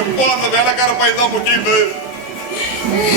எப்போ அந்த வேலைக்கார பையன் தான் முக்கியம்.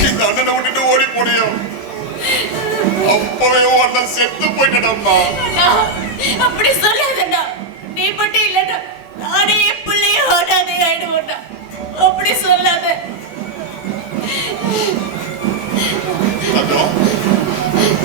இந்த அண்ணனை விட்டுட்டு ஓடி போனியும் அப்பவே அண்ணன் செத்து போயிட்டா. அப்படி சொல்லாதடா. நீ மட்டும் இல்லடா, நானே என் பிள்ளைய ஓடாதே ஆயிடுவோம்டா. அப்படி சொல்லாத.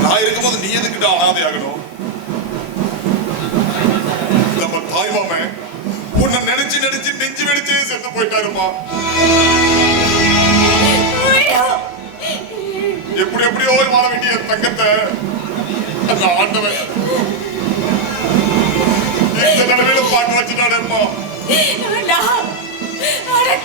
நான் இருக்கும்போது நீ எதுக்கிட்ட அனாதை ஆகணும்? நம்ம தாய் மாமன் உன்னை நினைச்சு நினைச்சு நெஞ்சு வெடிச்சு செத்து போயிட்டாருமா. எப்படி எப்படியோ வாழ வேண்டிய தங்கத்தை அந்த ஆண்டவன் இந்த நிலையில பாட்டு வச்சுட்டாடேம்மா.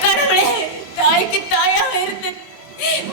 கடவுளே, தாய்க்கு தாயா இருந்து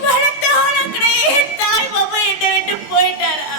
வளர்த்த ஆளக்கடையே தாய் மாமா என்னை விட்டு போயிட்டாரா?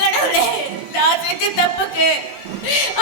கடவுளே, நான் செஞ்ச தப்புக்கு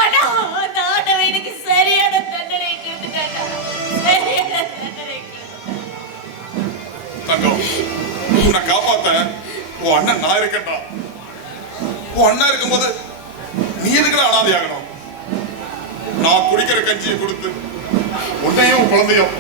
ஆனா அந்த ஆண்டவன் எனக்கு சரியான தண்டனை கொடுத்துட்டாடா. சரியான தண்டனை தங்கம், உன்னை காப்பாத்த உன் அண்ணன் நான் இருக்கேன்டா. உன் அண்ணன் இருக்கும்போது நீ எதுக்குற அனாதை ஆகணும்? நான் குடிக்கிற கஞ்சியை கொடுத்து உன்னையும் குழந்தையும்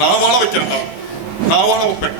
நான் வாழ வைக்கிறேன்டா. நான் வாழ வைப்பேன்.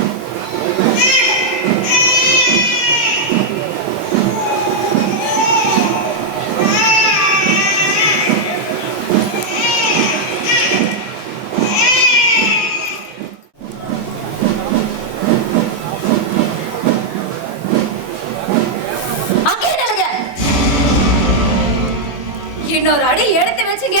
இன்னொரு அடி எடுத்து வச்சுங்க,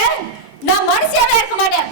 நான் மனுஷியாவே இருக்க மாட்டேன்.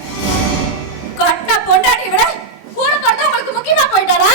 கட்டின பொண்டாட்டி விட கூட பார்த்தா உங்களுக்கு முக்கியமா போயிட்டாரா?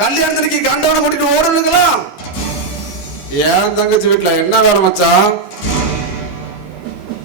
கல்யாணத்துக்கு கண்டவனை கூட்டிட்டு ஓடுங்களா? ஏன் தங்கச்சி வீட்டுல என்ன வேலை மச்சான்?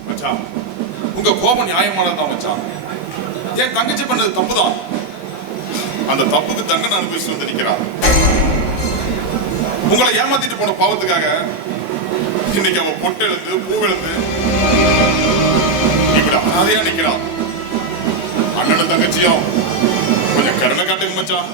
மச்சான், உங்க கோபம் நியாயமானதுதான் மச்சான். என் தங்கச்சி பண்ணது தப்புதான். அந்த தப்புக்கு தண்டனை அனுபவிச்சு வந்து நிக்கிறான். உங்களை ஏமாத்திட்டு போன பாவத்துக்காக இன்னைக்கு அவன் பொட்டு எழுந்து பூ எழுந்து இப்படி அனாதையா நிக்கிறான். அண்ணனும் தங்கச்சியும் கொஞ்சம் கருணை காட்டுங்க மச்சான்.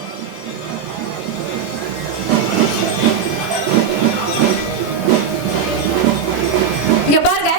இங்க பாருங்க,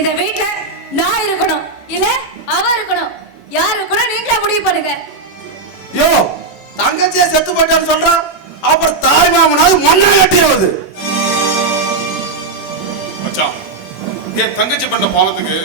இந்த வீட்டுல நான் இருக்கணும் இல்ல அவ இருக்கணும், யார் இருக்கணும் நீங்களே முடிவு பண்ணுங்க. யோ, தங்கச்சியை செத்து போயிட்டான்னு சொல்றான், அப்புறம் தாய் மாமனாவது மண்ணை கட்டியாவது. மச்சான், என் தங்கச்சி பண்ண பாவத்துக்கு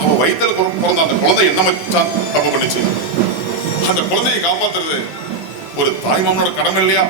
அவ வயிற்றுல பிறந்த அந்த குழந்தை என்ன மச்சான் தப்பு பண்ணிச்சு? அந்த குழந்தையை காப்பாத்துறது ஒரு தாய் மாமனோட கடமை இல்லையா?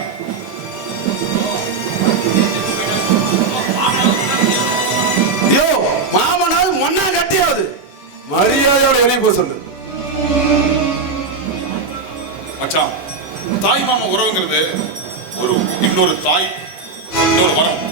யோ, மாமனாவது மண்ணை கட்டியாவது மரியாதையோட வெளியே போய் சொல்லு. மச்சான், தாய் மாமா உறவுங்கிறது ஒரு இன்னொரு தாய், இன்னொரு வரம்.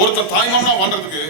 ஒருத்தன் தாய் மாமனா வாழ்றதுக்கு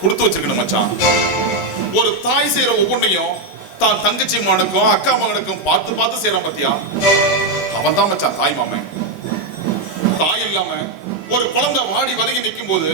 கொடுத்து வச்சிருக்கணும் மச்சான். ஒரு தாய் செய்யற ஒவ்வொன்றையும் தான் தங்கச்சி மகனுக்கும் அக்கா மகனுக்கும் பார்த்து பார்த்து செய்யறான் பாத்தியா? அவன் தான் மச்சான் தாய் மாமன். தாய் இல்லாம ஒரு குழந்தை வாடி வதங்கி நிற்கும் போது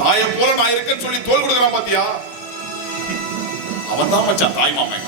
தாயை போல நான் இருக்கேன்னு சொல்லி தோல் கொடுக்கறான் பாத்தியா? அவன் தான் மச்சான் தாய் மாமன்.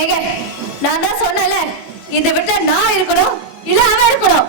ஏங்க, நான் தான் சொன்னேன்ல, இந்த வீட்டுல நான் இருக்கணும் இல்ல அவன் இருக்கணும்,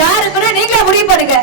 யார் இருக்கணும் நீங்களே முடிவு பண்ணுங்க.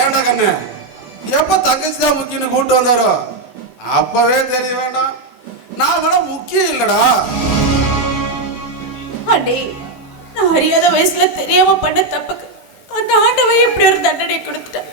ஏண்டா கண்ணு, எப்ப தங்கச்சி தான் முக்கியம் கூட்டு வந்தாரோ அப்பவே தெரிய வேண்டாம். நான் வேணா முக்கியம் இல்லடா. அண்ணே, நான் அறியாத வயசுல தெரியாம பண்ண தப்புக்கு அந்த ஆண்டவன் இப்படி ஒரு தண்டனை கொடுத்துட்டேன்.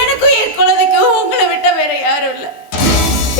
எனக்கும் என் குழந்தைக்கும் உங்களை விட்ட வேற யாரும் இல்ல.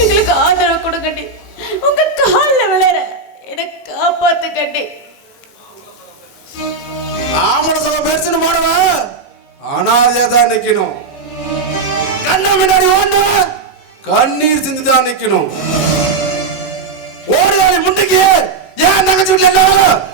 எங்களுக்கு ஆதரவு கொடுக்கண்டி, உங்க கால்ல விளையாட எனக்கு காப்பாத்து கண்டி. ஆம்பளை சொல்ல பேசுன்னு போனவன் அனாதையா தான் நிக்கணும். கண்ண முன்னாடி ஓடுன கண்ணீர் சிந்துதான் நிக்கணும். ஓடுதாரி முண்டிக்கு ஏன் தங்கச்சி வீட்டுல எல்லாம்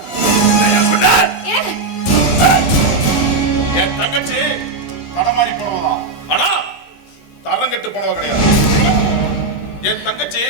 என் தங்கச்சி தடமாறி போனவதான். ஆனா தரம் கெட்டு போனவ கிடையாது. என் தங்கச்சி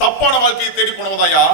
தப்பான வாழ்க்கையை தேடி போனவதாயா,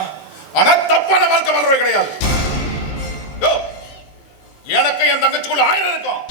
ஆனா தப்பான வாழ்க்கை வாழ்றவே கிடையாது. எனக்கு என் தங்கச்சிக்குள்ள 1000 இருக்கும்.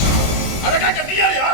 அதை கேட்க நீ யாரியா?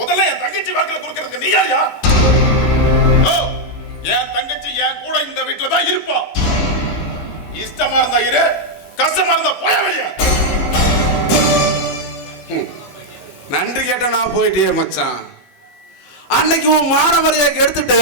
முதல்ல என் தங்கச்சி வாழ்க்கையில கொடுக்கறதுக்கு நீ யாரியா? என் தங்கச்சி என் கூட இந்த வீட்டுல தான் இருப்பா. இஷ்டமா இருந்தா இரு, கஷ்டமா இருந்தா போய வெளியே. நன்றி கேட்ட நான் போயிட்டே மச்சான். அன்னைக்கு உன் மானமரியை எடுத்துட்டு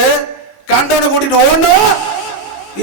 கண்டவனை கூட்டிட்டு ஓடு.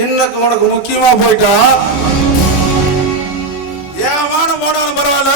இன்னைக்கு உனக்கு முக்கியமா போயிட்டா என் மானம் போனாலும் பரவாயில்ல,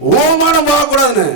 உன் மானம் போகக்கூடாதுன்னு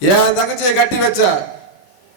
என் தங்கச்சியை கட்டி வச்ச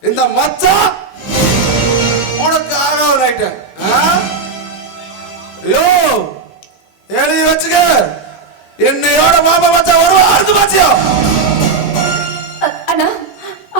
இந்த மச்சான் உனக்கு ஆகாவது ஆயிட்ட. ஐயோ எழுதி வச்சுக்க, என்னையோட மாமா மச்சான் வருவா அடுத்து மாச்சியோ. அண்ணா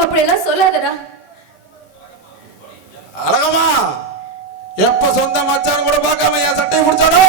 அப்படியெல்லாம் சொல்லாதடா. அழகமா எப்ப சொந்த மச்சான் கூட பார்க்காம என் சட்டையை பிடிச்சானோ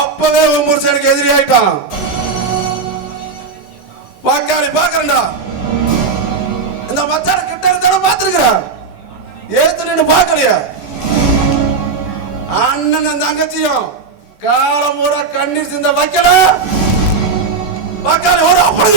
அப்பவே உன் புருஷனுக்கு எதிரி ஆயிட்டான். வாக்காளி பாக்குறா இந்த மச்சான கிட்ட இருந்தா பாத்துருக்கிற ஏத்து நின்று பாக்கலையா? அண்ணன் தங்கச்சியும் காலம் பூரா கண்ணீர் சிந்த வைக்கல. வாக்காளி ஒரு அப்படி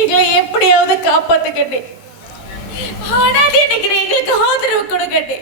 எங்களை எப்படியாவது காப்பாத்துக்கண்டி. ஆனாலும் இன்னைக்கு எங்களுக்கு ஆதரவு கொடுக்கண்டி.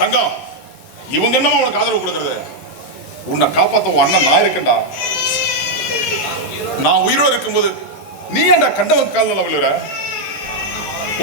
தங்கம், இவங்க என்னமா உனக்கு ஆதரவு கொடுக்கறது? உன்னை காப்பாத்த உன் அண்ணன் நான் இருக்கேன்டா. நான் உயிரோடு இருக்கும்போது நீ ஏன்டா கண்டவன் கால் நல்ல விழுற?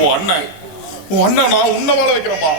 உன் அண்ணன் நான் உன்னை வாழ வைக்கிறப்பா.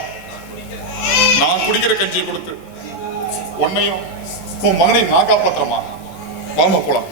நான் குடிக்கிற கஞ்சியை கொடுத்து உன்னையும் உன் மகனையும் நான் காப்பாத்துறமா. வாமா போலாம்.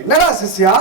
என்னடா சிஷ்யா?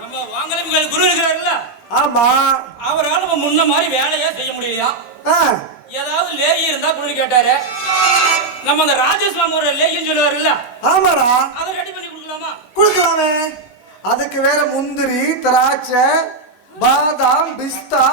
நம்ம வாங்கலம் குரு இருக்கிறாருல்ல, ஆமா, அவரால் நம்ம முன்ன மாதிரி வேலையா செய்ய முடியலையா? ஏதாவது லேகி இருந்தா குரு கேட்டாரு. நம்ம அந்த ராஜேஷ் மாமா ஒரு லேகின்னு சொல்லுவாருல்ல, ஆமாடா, அதை ரெடி பண்ணி கொடுக்கலாமா? கொடுக்கலாமே. அதுக்கு வேற முந்திரி, திராட்சை, பாதாம், பிஸ்தா,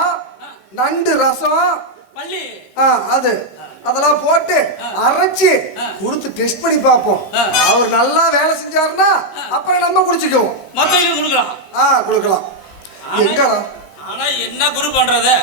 நண்டு ரசம், பள்ளி அது அதெல்லாம் போட்டு அரைச்சி கொடுத்து டெஸ்ட் பண்ணி பார்ப்போம். அவர் நல்லா வேலை செஞ்சாருன்னா அப்புறம் நம்ம குடிச்சுக்குவோம். மத்தையும் கொடுக்கலாம். கொடுக்கலாம். எங்கடா? ஆனா என்ன குரு பண்றது?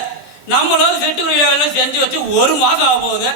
நம்மளும் செட்டு எல்லாம் செஞ்சு வச்சு 1 மாசம் ஆக போகுது.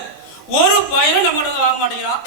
ஒரு பையனும் நம்ம வாங்க மாட்டேங்கிறான்.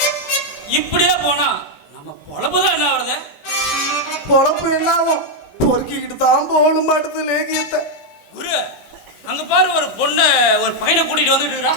இப்படியே போனா நம்ம பொழப்புதான் என்ன வருது? பொழப்பு என்ன ஆகும்? பொறுக்கிக்கிட்டு தான் போகணும் மாட்டுது லேகியத்தை. குரு அங்க பாரு, ஒரு பொண்ணு ஒரு பையனை கூட்டிட்டு வந்துட்டு இருக்கா.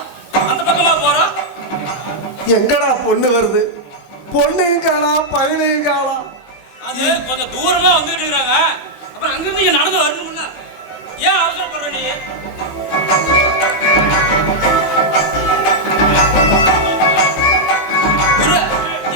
அந்த பக்கமா போறோம். எங்கடா பொண்ணு வருது? பொண்ணையும் காணோம், பையனையும் காணோம். அது கொஞ்சம் தூரமா வந்துட்டு இருக்காங்க. அப்புறம் அங்கிருந்து இங்க நடந்து வரணும்ல. ஏன் அவசரப்படுற நீ?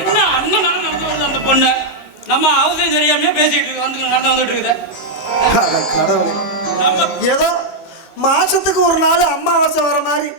என்ன அண்ணன் நடந்து வருது அந்த பொண்ணு? நம்ம அவசியம் தெரியாம பேசிட்டு இருக்கு. நடந்து வந்துட்டு இருக்குது. கடவுளே, ஏதோ மாசத்துக்கு ஒரு நாள் அமாவாசை வர மாதிரி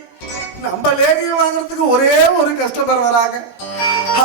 நம்ம லேகியம் வாங்குறதுக்கு ஒரே ஒரு கஸ்டமர் வராங்க.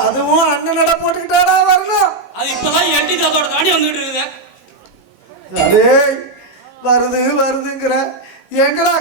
அதுவும் அண்ணன் நட போட்டுக்கிட்டாடா வரணும். அது இப்பதான் எட்டி அதோட தாண்டி வந்துட்டு இருக்குது. அதே வருது வருதுங்கிற எங்கடா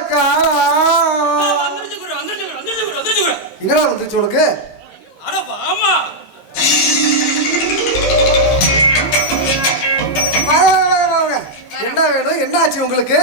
எங்கடா வந்துருச்சு உனக்கு? என்ன வேணும்? என்ன ஆச்சு உங்களுக்கு?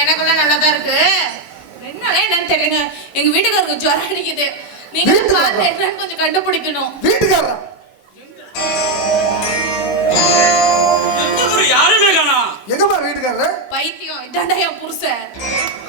எனக்குள்ள நல்லாதான் இருக்கு. என்னாலே என்னன்னு தெரியலங்க. எங்க வீட்டுக்காரருக்கு ஜுரம் அடிக்குது. நீங்க பாத்து என்னன்னு கொஞ்சம் கண்டுபிடிக்கணும். வீட்டுக்காரரா? எந்த குரு யாருமே காணா. எங்கம்மா வீட்டுக்காரரு? பைத்தியம், இதாண்டா என் புருஷன்.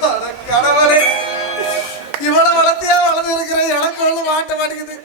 அட கடவுளே, இவளை வளர்த்தியா வளர்ந்து இருக்கிற எனக்கு ஒண்ணு மாட்ட மாட்டேங்குது.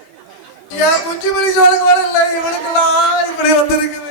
என் குஞ்சு மணி சோழக்கு வரல, இவனுக்கெல்லாம் இப்படி வந்திருக்குது.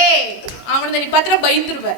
ஏய், அவனை நீ பாத்திர பயந்துருவ.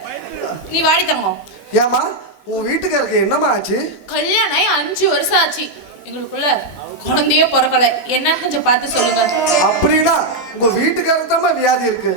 நீ வாடி தங்கம். ஏமா உன் வீட்டுக்காருக்கு என்னம்மா ஆச்சு? கல்யாணம் ஆகி 5 வருஷம் ஆச்சு. எங்களுக்குள்ள குழந்தையே பிறக்கல. என்ன கொஞ்சம் பார்த்து சொல்லுங்க. அப்படின்னா உங்க வீட்டுக்காரருக்கு தான் வியாதி இருக்கு.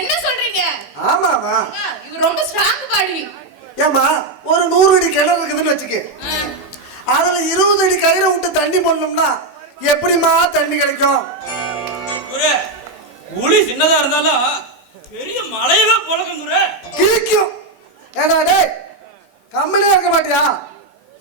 என்ன சொல்றீங்க? ஆமாமா, இவர் ரொம்ப ஸ்ட்ராங் பாடி. ஏமா ஒரு 100 அடி கிணறு இருக்குதுன்னு வச்சுக்க, அதுல 20 அடி கயிறை விட்டு தண்ணி போடணும்னா எப்படிமா தண்ணி கிடைக்கும்? குரு உளி சின்னதா இருந்தாலும் பெரிய மலையவே பொழக்கும் குரு. கிழிக்கும். ஏடா டேய், கம்மியா இருக்க மாட்டியா?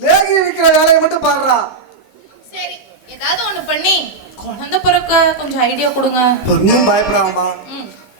லேகி விற்கிற வேலையை மட்டும் பாடுறா. சரி, ஏதாவது ஒண்ணு பண்ணி குழந்தை பிறக்க கொஞ்சம் ஐடியா கொடுங்க. ஒன்னும் பயப்படாமா.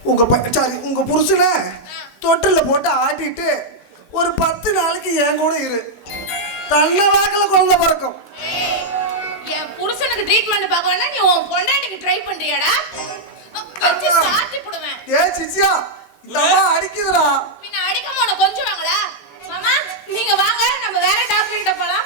உங்க புருஷனை தொட்டில போட்டு ஆட்டிட்டு ஒரு 10 நாளைக்கு என் கூட இரு. தன்னை வாக்குல குழந்தை பிறக்கும். என் புருஷனுக்கு ட்ரீட்மெண்ட் பார்க்கணும்னா நீ உன் பொண்டாட்டிக்கு ட்ரை பண்றியாடா? வச்சு சாத்தி போடுவேன். ஏய் சிச்சியா, இந்த அம்மா அடிக்குதுடா. பின்ன அடிக்காம உன கொஞ்சம் வாங்கடா. மாமா நீங்க வாங்க, நம்ம வேற டாக்டர் கிட்ட போலாம்.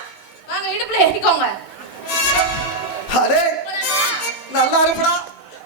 வாங்க, இடுப்புல ஏறிக்கோங்க. அரே நல்லா இருடா,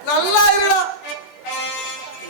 நல்லா இருடா.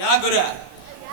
யா குரு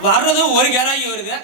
வர்றது ஒரு கேராகி வருது,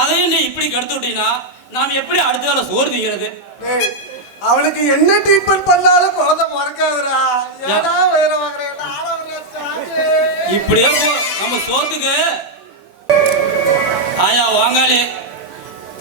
அதையும் நீ இப்படி கெடுத்து விட்டீங்கன்னா நாம் எப்படி அடுத்த வேலை சோறு திங்கிறது? டேய், அவளுக்கு என்ன ட்ரீட்மெண்ட் பண்ணாலும் குழந்தை பிறக்காதுடா. ஏடா வேற வாங்குறேன் இப்படியே நம்ம சோத்துக்கு ஆயா வாங்காளி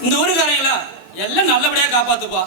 இந்த ஊருக்காரங்களா எல்லாம் நல்லபடியா காப்பாத்துப்பா.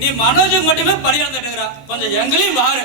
நீ மனோஜுக்கு மட்டுமே படி வந்துட்டுக்கிறா, கொஞ்சம் எங்களையும் பாரு.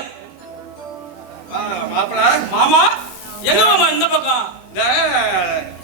மாப்பிள மாமா எங்க மாமா? இந்த பக்கம் இந்த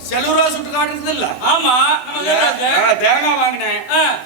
செலூரா சுட்டு காட்டுறது இல்ல. ஆமா, நம்ம தேங்காய் வாங்கினேன்,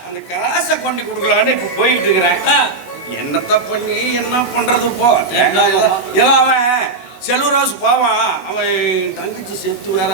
அந்த காசை கொண்டு கொடுக்கலான்னு இப்ப போயிட்டு இருக்கிறேன். என்னத்த பண்ணி என்ன பண்றது போ? தேங்காய் எல்லாம் அவன் செலூராசு பாவம், அவன் தங்கச்சி செத்து வேற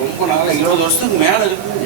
ரொம்ப நாள் 20 வருஷத்துக்கு மேல இருக்கும்.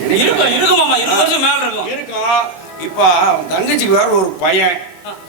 இருக்கும் மாமா, 20 வருஷம் மேல இருக்கும். இருக்கும். இப்ப அவன் தங்கச்சிக்கு வேற ஒரு பையன்.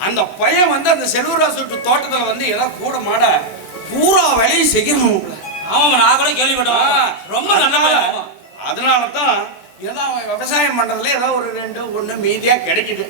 அந்த பையன் வந்து அந்த செலூராசு தோட்டத்துல வந்து ஏதாவது கூட மாட பூரா வேலையும் செய்யணும். ஆமா, நான் கூட கேள்விப்பட்டேன். ரொம்ப நல்ல. அதனாலதான் ஏதோ அவன் விவசாயம் பண்றதுல ஏதோ ஒரு 2 மீதியா கிடைக்குது.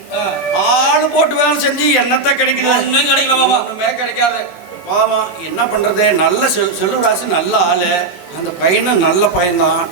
ஆளு போட்டு வேலை செஞ்சு என்னத்த கிடைக்குது? ஒண்ணும் கிடைக்கல, ஒண்ணுமே கிடைக்காது. பாவம் என்ன பண்றது? நல்ல செல்வராசு நல்ல ஆளு, அந்த பையனும் நல்ல பையன்தான்.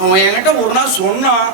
அவன் என்கிட்ட ஒரு நாள் சொன்னான்,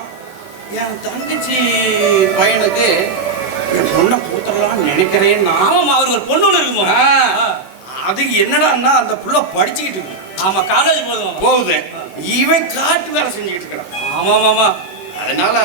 என் தங்கச்சி பையனுக்கு என் பொண்ணை பூத்தரலாம்னு நினைக்கிறேன்னா. ஆமாமா, அவருக்கு ஒரு பொண்ணு இருக்குமா? அது என்னடான்னா அந்த புள்ள படிச்சுக்கிட்டு இருக்கு. ஆமா, காலேஜ் போகுது. இவன் காட்டு வேலை செஞ்சுக்கிட்டு இருக்கிறான். ஆமா மாமா, அதனால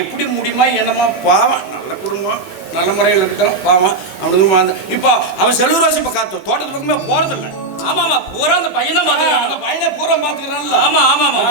எப்படி முடியுமா என்னமா? பாவம், நல்ல குடும்பம், நல்ல முறையில் இருக்கான். பாவம் அவனுக்கு இப்போ அவன் செல்வராசி இப்ப காத்து தோட்டத்து பக்கமே போறதில்லை. ஆமாமா, பூரா அந்த பையன் தான் பாத்துக்கிறான். அந்த பையனை பூரா பாத்துக்கிறான்ல. ஆமா ஆமா.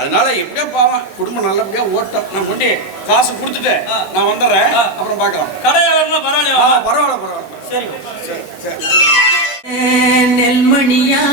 அதனால எப்படியோ பாவம் குடும்பம் நல்லபடியா ஓட்டம். நான் கொண்டு காசு கொடுத்துட்டு நான் வந்துடுறேன், அப்புறம் பார்க்கலாம். கடையாளர்னா பரவாயில்லையா? பரவாயில்ல பரவாயில்ல. சரி சரி சரி. நெல்மணியா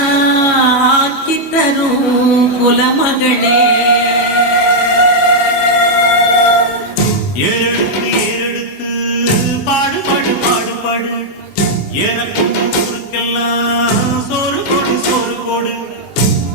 ஆக்கி தரும் குலமகளே, ஏறெடுத்து ஏறெடுத்து பாடுபாடு பாடுபாடு, எனக்கு ஊருக்கெல்லாம் சோறு போடு சோறு போடு,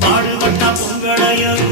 பாடுபட்டா பொங்கலையும்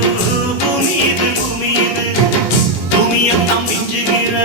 பூமி இது பூமி இது, பூமியத்தான் மிஞ்சுகிற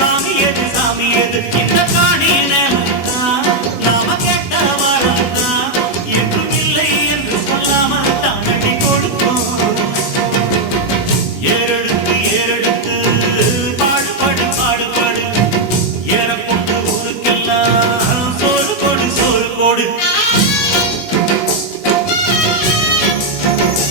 சாமி எது சாமி எது, இந்த காணியில நாம கேட்ட வரந்தா என்றும் இல்லை என்று சொல்லாம தானடி கொடுப்போம். ஏறெடுத்து ஏறெடுத்து பாடுபாடு பாடுபாடு, ஏற போட்டு ஊருக்கெல்லாம் சோறு போடு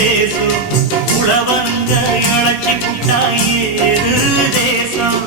தேசம் உழவனுங்க இழைச்சி புட்டா ஏது தேசம்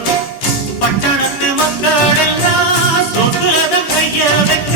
பட்டணத்து மக்கள் எல்லாம் சொத்துல கைய வைக்க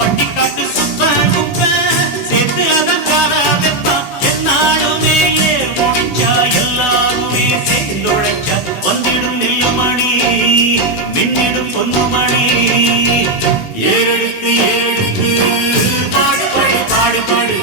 பட்டிக்காட்டு சுத்த குப்ப சேர்த்து அதன் கால வைப்பான் என்னாலுமே ஏர் முடிச்சா எல்லாருமே சேர்ந்துழைச்சா வந்திடும் நெல்லுமணி மின்னிடும் பொன்னுமணி ஏறெடுத்து ஏறெடுத்து பாடு பாடு பாடு பாடு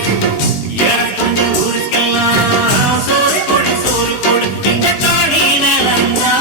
ஏறக்கொண்டு ஊருக்கெல்லாம் சோறு கொடு சோறு கொடு இந்த காணி நிலந்தா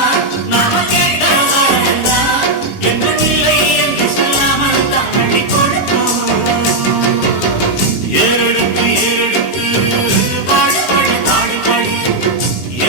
நாம கேட்ட வரந்தா எந்த நிலை என்று சொல்லாமல் தான் அள்ளி கொடுக்கும் ஏறெடுத்து ஏறெடுத்து பாடு பாடு பாடு பாடு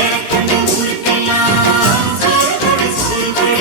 ஏறக்கொண்டு ஊருக்கெல்லாம் சோறு கொடு சோறு கொடு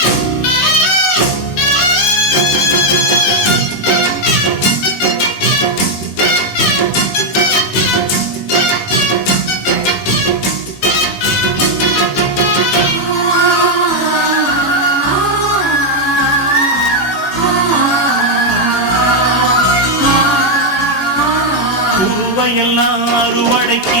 பூவையெல்லாம் அறுவடைக்கு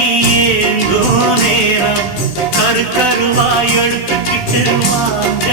ஏங்கோ நேரம் கருவாய் எடுத்துக்கிட்டு வாங்க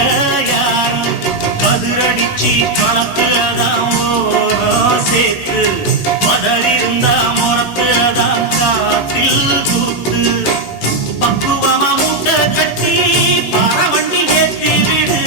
யாரும் கதிரடிச்சு களத்துலதான் ஓரம் சேர்த்து மதறிருந்தா முறத்துலதான் காத்தில் கூத்து பக்குவமா மூட்டை கட்டி பரவண்டி ஏத்தி விடு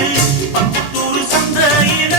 பக்கத்தூர் சந்தையில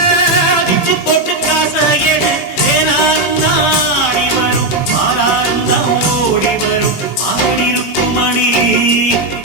அடிச்சு போட்டு காசை எடு ஏனாருந்தான் ஆடி வரும் ஆறாருந்தான் ஓடி வரும் ஆடிருக்கும் மணி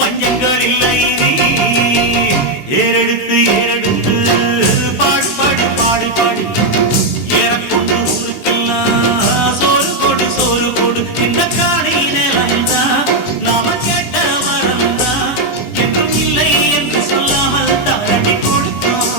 பஞ்சங்கள் இல்லை நீ ஏறெடுத்து ஏறெடுத்து பாடு பாடு பாடு பாடு ஏறக்கொண்டு ஊருக்கெல்லாம் சோறு போடு சோறு போடு இந்த காணி நிலந்தா நாம கேட்ட வரந்தா என்றும் இல்லை என்று சொல்லாமல் தாண்டி கொடுத்தோம்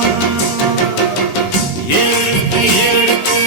ஏறெடுத்து ஏறெடுத்து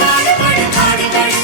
பாடு பாடு பாடு பாடு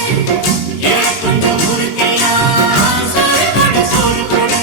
ஏறக்கொண்டு ஊருக்கெல்லாம் சோறு போடு சோறு போடு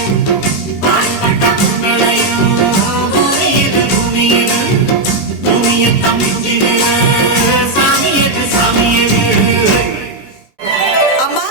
பாடுபட்ட பொங்கலையும் பூமி இது பூமி இது பூமியை தமிழ்ச்சிது சாமி எது சாமி எது அம்மா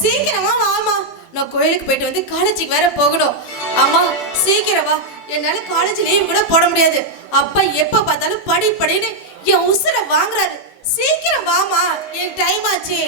சீக்கிரமா வாமா, நான் கோயிலுக்கு போயிட்டு வந்து காலேஜுக்கு வேற போகணும். அம்மா சீக்கிரம் வா, என்னால காலேஜ் லீவ் கூட போட முடியாது. அப்பா எப்ப பார்த்தாலும் படி படின்னு என் உசுரை வாங்குறாரு. சீக்கிரம் வாமா, என் டைம் ஆச்சு.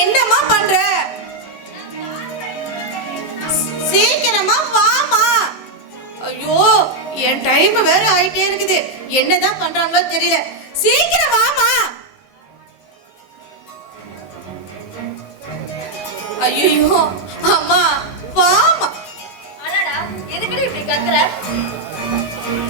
என்னம்மா பண்ற? சீக்கிரமா வாமா. ஐயோ என் டைம் வேற ஆயிட்டே இருக்குது. என்னதான் பண்றாங்களோ தெரியல. சீக்கிரம் வாமா. ஐயோ அம்மா வாமா. அடடா எதுக்குடி இப்படி கத்துற?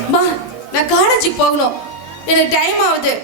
அம்மா நான் காலேஜுக்கு போகணும், எனக்கு டைம் ஆகுது.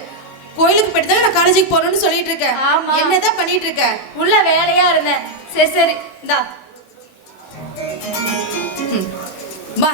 கோயிலுக்கு போயிட்டு தான் நான் காலேஜுக்கு போகணும்னு சொல்லிட்டு இருக்கேன். ஆமா. என்னதான் பண்ணிட்டு இருக்க? உள்ள வேலையா இருந்தேன். சரி சரி இந்தா. அம்மா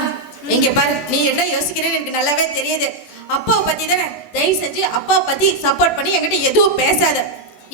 இங்க பாரு, நீ என்ன யோசிக்கிறேன்னு எனக்கு நல்லாவே தெரியுது. அப்பாவை பத்தி தானே, தயவு செஞ்சு அப்பாவை பத்தி சப்போர்ட் பண்ணி என்கிட்ட எதுவும் பேசாத.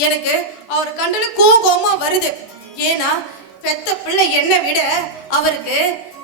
எனக்கு அவர் கண்டுல கோவமா வருது. ஏன்னா பெத்த பிள்ளை என்னை விட அவருக்கு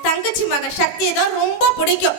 தங்கச்சி மகன் சக்தியை தான் ரொம்ப பிடிக்கும்.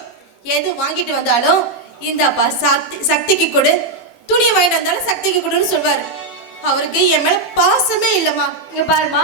எது வாங்கிட்டு வந்தாலும் இந்தப்பா சக்திக்கு கொடு, துணியை வாங்கிட்டு வந்தாலும் சக்திக்கு கொடுன்னு சொல்வாரு. அவருக்கு என் மேல பாசமே இல்லம்மா. இங்க பாருமா,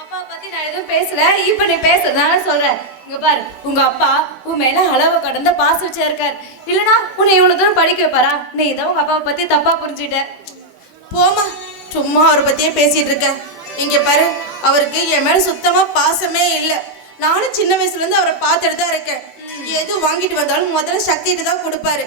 அப்பா பத்தி நான் எதுவும் பேசல. இப்ப நீ பேசுறதுனால சொல்றேன். இங்க பாரு, உங்க அப்பா உன் மேல அளவு கடந்த பாசம் வச்சிருக்காரு. இல்லனா உன்னை இவ்வளவு தூரம் படிக்க வைப்பாரா? நீ தான் உங்க அப்பாவை பத்தி தப்பா புரிஞ்சுட்ட. போமா, சும்மா அவரை பத்தியே பேசிட்டு இருக்க. இங்க பாரு, அவருக்கு என் மேல சுத்தமா பாசமே இல்ல. நானும் சின்ன வயசுல இருந்து அவரை பார்த்துட்டு தான் இருக்கேன். எது வாங்கிட்டு வந்தாலும் முதல்ல சக்திட்டு தான் கொடுப்பாரு.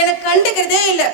எனக்கு கண்டுக்கிறதே இல்ல.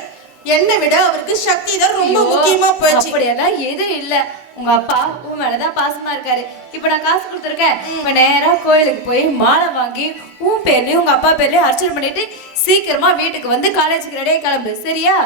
என்னை விட அவருக்கு சக்தி தான் ரொம்ப முக்கியமா போச்சு. அப்படியெல்லாம் எதுவும் இல்ல. உங்க அப்பா உன் மேலதான் பாசமா இருக்காரு. இப்ப நான் காசு கொடுத்துருக்கேன். இப்ப நேரா கோயிலுக்கு போய் மாலை வாங்கி உன் பேர்லயும் உங்க அப்பா பேர்லயும் அர்ச்சனை பண்ணிட்டு சீக்கிரமா வீட்டுக்கு வந்து காலேஜுக்கு ரெடியா கிளம்பு. சரியா?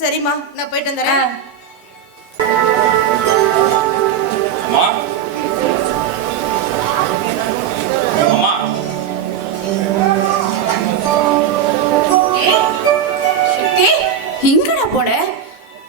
சரிம்மா, நான் போயிட்டு வந்துடுறேன். அம்மா அம்மா சக்தி, எங்கடா போன?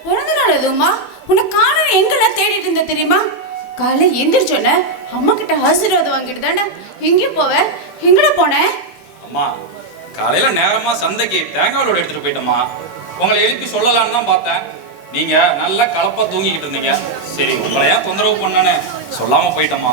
பிறந்த நாள் எதுவுமா? உன்னை காண எங்கெல்லாம் தேடிட்டு இருந்த தெரியுமா? காலை எந்திரிச்சோன்ன அம்மா கிட்ட ஆசீர்வாதம் வாங்கிட்டு தானே எங்கேயும் போவ. எங்கடா போன? அம்மா காலையில நேரமா சந்தைக்கு தேங்காய் லோடு எடுத்துட்டு போயிட்டோமா. உங்களை எழுப்பி சொல்லலான்னு தான் பார்த்தேன். நீங்க நல்லா கலப்பா தூங்கிக்கிட்டு இருந்தீங்க. சரி, உங்களை ஏன் தொந்தரவு பண்ணானே சொல்லாம போயிட்டோமா.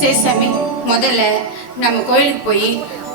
சரி சாமி, முதல்ல நம்ம கோயிலுக்கு போய்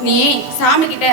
நீ சாமி கிட்ட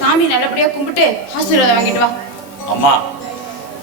சாமி நல்லபடியா கும்பிட்டு ஆசீர்வாதம் வாங்கிட்டு வா. அம்மா,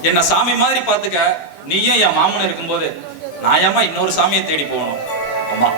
என்ன சாமி மாதிரி பாத்துக்க. நீயும் என் மாமன் இருக்கும்போது நான் ஏமா இன்னொரு சாமியை தேடி போகணும்? அம்மா,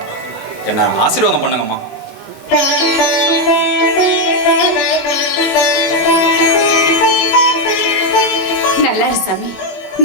என்ன ஆசீர்வாதம் பண்ணுங்கம்மா. நல்லா இரு சாமி,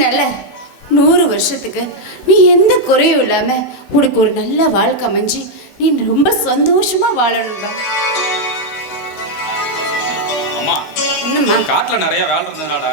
நல்லா 100 வருஷத்துக்கு நீ எந்த குறையும் இல்லாம உனக்கு ஒரு நல்ல வாழ்க்கை அமைஞ்சு நீ ரொம்ப சந்தோஷமா வாழணும்பா. அம்மா, என்னம்மா? காட்டுல நிறைய வேலை இருந்ததுனால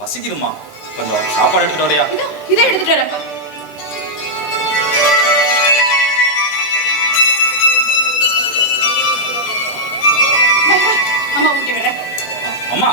பசிக்குதுமா. கொஞ்சம் சாப்பாடு எடுத்துட்டு வரையா? இதை எடுத்துட்டு வரப்பா. அம்மா ஊட்டி வரேன். அம்மா,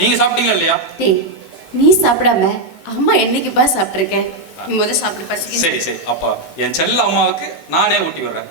நீங்க சாப்பிட்டீங்களா இல்லையா? டேய், நீ சாப்பிடாம அம்மா என்னைக்குப்பா சாப்பிட்டிருக்கேன்? நீ முதல்ல சாப்பிட்டு பசிக்குது. சரி சரி, அப்பா என் செல்ல அம்மாவுக்கு நானே ஊட்டி வர்றேன்.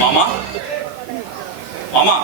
மாமா, மாமா,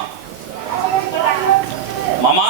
மாமா.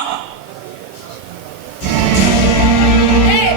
ஏய்,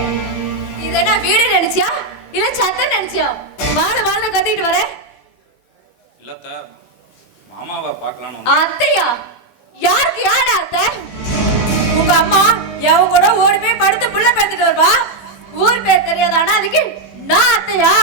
இது என்ன வீடு நினைச்சியா இல்ல சத்தம் நினைச்சியா? வாழ வாழ கத்திட்டு வர. இல்லத்த, மாமாவை பார்க்கலான்னு வந்தேன். அத்தையா? யாருக்கு யாரு அத்தை? உங்க அம்மா எவன் கூட ஓடி போய் படுத்து புள்ள பேத்துட்டு வருவா. ஊர் பேர் தெரியாதானா அதுக்கு நான் அத்தையா?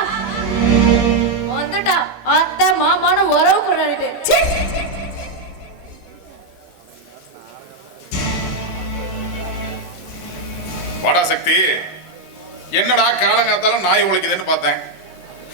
வந்துட்டா அத்தை மாமான உறவு கொண்டாடிட்டு. வாடா சக்தி, என்னடா காலங்காத்தால நாய் உழைக்குதுன்னு பார்த்தேன்.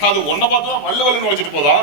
அது ஒன்ன பார்த்து வல்ல வல்லுன்னு உழைச்சிட்டு போதா?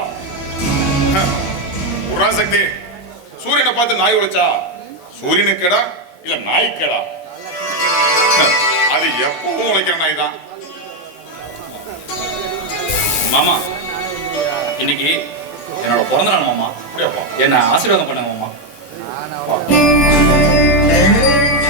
உடா சக்தி, சூரியனை பார்த்து நாய் உழைச்சா சூரியனுக்கு கேடா இல்ல நாய் கேடா? அது எப்பவும் உழைக்கிற நாய் தான். மாமா, இன்னைக்கு என்னோட பிறந்த நாள் மாமா. அப்படியாப்பா? என்ன ஆசீர்வாதம் பண்ணுங்க மாமா.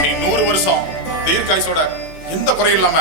நீ 100 வருஷம் தீர்க்காயுசோட எந்த குறையும் இல்லாம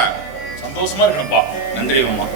சந்தோஷமா இருக்கணும்பா. நன்றி மாமா.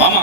மாமா,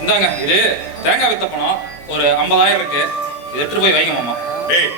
இந்தாங்க, இது தேங்காய் வித்த பணம். ஒரு 50,000 இருக்கு. இது எடுத்துட்டு போய் வைங்க மாமா. டேய்,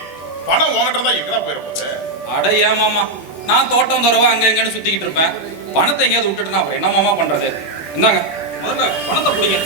பணம் உன்கிட்ட தான் எங்கடா போயிருப்பது? அட ஏன் மாமா, நான் தோட்டம் தரவா அங்க எங்கன்னு சுத்திக்கிட்டு இருப்பேன். பணத்தை எங்கேயாவது விட்டுட்டுனா அப்புறம் என்ன மாமா பண்றது? இந்தாங்க, முதல்ல பணத்தை பிடிங்க.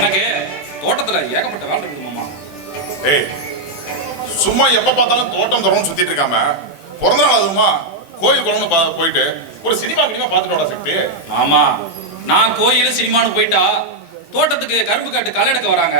எனக்கு தோட்டத்துல ஏகப்பட்ட வேலை இருக்குது மாமா. டேய், சும்மா எப்ப பார்த்தாலும் தோட்டம் தரோன்னு சுத்திட்டு இருக்காம பிறந்த நாள் அதுமா கோயில் குளம்னு போயிட்டு ஒரு சினிமா கிளிமா பார்த்துட்டு வர சக்தி. மாமா, நான் கோயில் சினிமான்னு போயிட்டா தோட்டத்துக்கு கரும்பு காட்டு களை எடுக்க வராங்க.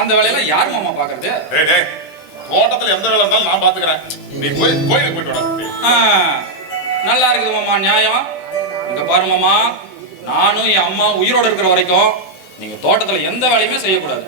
அந்த வேலையெல்லாம் யார் மாமா பாக்குறது? டேய் டேய், தோட்டத்துல எந்த வேலை இருந்தாலும் நான் பாத்துக்கிறேன். நீ போய் கோயிலுக்கு போயிட்டு வர சக்தி. நல்லா இருக்குது மாமா, நியாயம். இங்க பாரு மாமா, நானும் என் அம்மா உயிரோட இருக்கிற வரைக்கும் நீங்க தோட்டத்துல எந்த வேலையுமே செய்யக்கூடாது.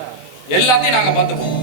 எல்லாத்தையும் நாங்க பாத்துப்போம்.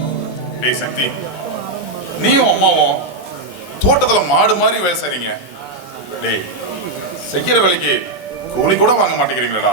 டேய் சக்தி, நீயும் அம்மாவும் தோட்டத்துல மாடு மாதிரி வேலை செய்றீங்க. டேய், செய்யற வேலைக்கு கூலி கூட வாங்க மாட்டேங்கிறீங்களா?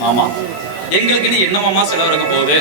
மாமா, எங்களுக்குன்னு என்ன மாமா செலவு இருக்க போகுது?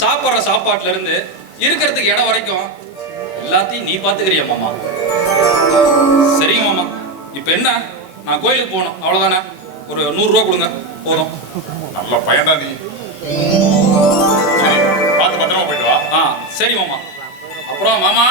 சாப்பிட்ற சாப்பாட்டுல இருந்து இருக்கிறதுக்கு இடம் வரைக்கும் எல்லாத்தையும் நீ பாத்துக்கிறியா மாமா? சரிங்க மாமா, இப்ப என்ன, நான் கோயிலுக்கு போகணும் அவ்வளவுதானே. ஒரு 100 ரூபா கொடுங்க போதும். நல்ல பையன்டா நீ. சரி, பார்த்து பத்திரமா போயிட்டு வா. சரி மாமா. அப்புறம் மாமா,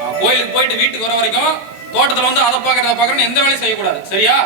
நான் கோயிலுக்கு போயிட்டு வீட்டுக்கு வர வரைக்கும் தோட்டத்துல வந்து அதை பாக்குறேன்னு எந்த வேலையும் செய்யக்கூடாது, சரியா?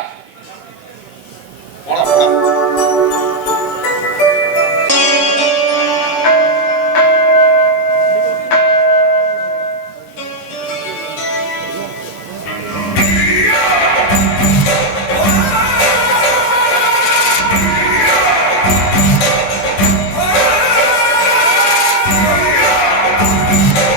போடா போடா.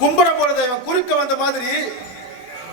கும்பிட போற தெய்வம் குறுக்க வந்த மாதிரி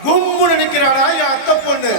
கும்முன்னு நிக்கிறானா என் அத்தை பொண்ணு.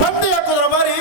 பந்தய குதிரை மாதிரி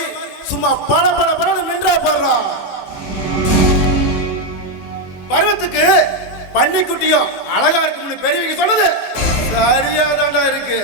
சும்மா பல பல பல நின்றா போடுறான். பருவத்துக்கு பன்னிக்குட்டியும் அழகா இருக்கும்னு பெரியவங்க சொன்னது சரியாதாண்டா இருக்கு.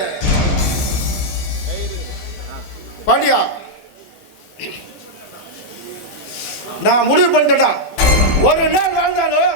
பாண்டியா, நான் முடிவு பண்ணிட்டேன்டா, ஒரு நாள் வாழ்ந்தாலும்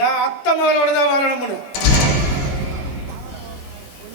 என் அத்தை மகளோட தான் வாழணும்னு.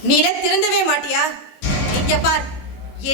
நீல திருந்தவே மாட்டியா? இங்க பார்,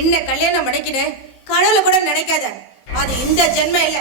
என்ன கல்யாணம் பண்ணிக்கினேன் கனவுல கூட நினைக்காத. அது இந்த ஜென்மம் இல்ல,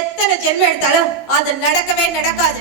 எத்தனை ஜென்மம் எடுத்தாலும் அது நடக்கவே நடக்காது.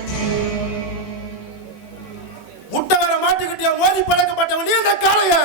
முட்டை வர மாட்டுக்கிட்டியா மோதி பழக்கப்பட்டவன் நீ இந்த காளைய.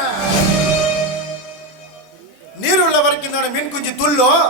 நீர் உள்ள வரைக்கும் தானே மீன் குஞ்சு துள்ளும்.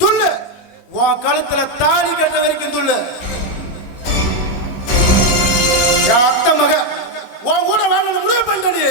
துள்ளு, உன் கழுத்துல தாலி கட்ட வரைக்கும் துள்ளு. என் அத்தை மக உன் கூட வாழணும் முடிவு பண்ணி,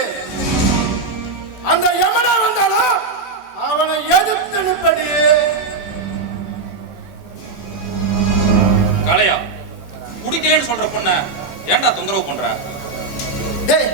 அந்த யமனா வந்தாலும் அவனை எதிர்த்து நிற்படி. காளையா, குடிக்கலன்னு சொல்ற பொண்ண ஏன்டா தொந்தரவு பண்ற? டேய்,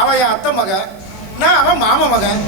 அவன் என் அத்தை மக, நான் அவன் மாமா மகன்.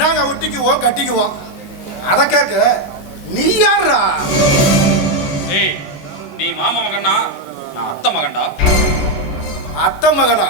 நாங்க ஒட்டிக்குவோம் கட்டிக்குவோம். அத கேட்க நீ யாரா? ஏய், நீ மாமா மகனா, நான் அத்தை மகன்டா. அத்தை மகனா?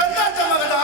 எந்த அத்தை மகனா?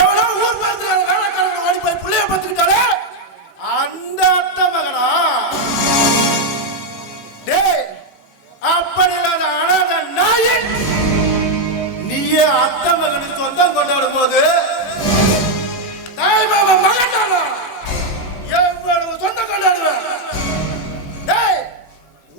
எவனோ ஊர் பேசுற வேலைக்காரங்க ஓடி போய் புள்ளைய பத்துக்கிட்டாலே அந்த அத்தை மகனா? டேய், அப்படி இல்லாத அனாத நாயே, நீயே அத்தை மகனுக்கு சொந்தம் கொண்டாடும் போது தாய் மாமா மகன் தானா எவ்வளவு சொந்தம் கொண்டாடுவேன்? டேய்,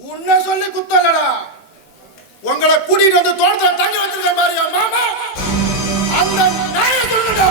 உன்னை சொல்லி குத்தலடா. உங்களை கூட்டிட்டு வந்து தோட்டத்துல தங்க வச்சிருக்க மாதிரியா மாமா? அந்த நாயை சொல்லுடா.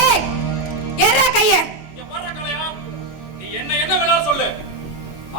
ஏய், ஏறா கைய. இங்க பாரு காளையா, நீ என்ன வேணாலும் சொல்லு.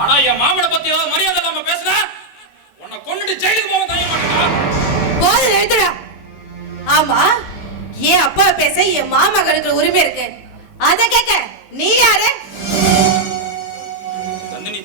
ஆனா என் மாமனை பத்தி ஏதாவது மரியாதை இல்லாம பேசுன, உன்னை கொன்னுட்டு ஜெயிலுக்கு போக தயங்க மாட்டேடா. போது நிறுத்துடா. ஆமா, என் அப்பா பேச என் மாமகனுக்கு உரிமை இருக்கு. அத கேட்க நீ யாரு? நந்தினி,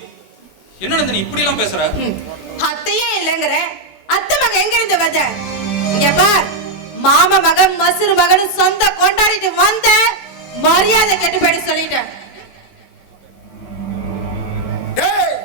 என்ன நந்தினி இப்படி எல்லாம் பேசுற? அத்தையே இல்லங்கற, அத்தை மகன் எங்க இருந்து வந்த? இங்க பார், மாமா மகன் மசுரு மகன் சொந்த கொண்டாடிட்டு வந்த மரியாதை கெட்டுப்படி சொல்லிட்டேன். டேய்,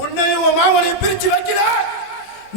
உன்னையும் உன் மாமனையும் பிரிச்சு வைக்கல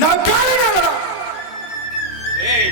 நான் காலையில. ஏய்,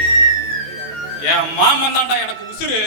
என் மாமன் தான்டா எனக்கு உசுரு.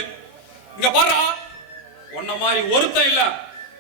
இங்க பாருடா, உன்ன மாதிரி ஒருத்தன் இல்ல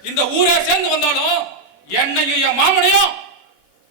இந்த ஊரே சேர்ந்து வந்தாலும் என்னையும் என் மாமனையும்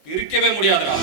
பிரிக்கவே முடியாதுடா.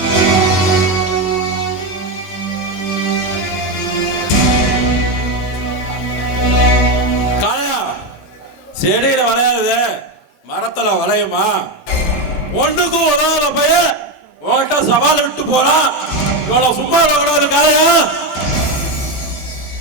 காளையா, செடியில வளையாதது மரத்துல வளையுமா? ஒண்ணுக்கும் உதவாத பையன் உன்கிட்ட சவால் விட்டு போறான். இவ்வளவு சும்மா கூடாது காளையா.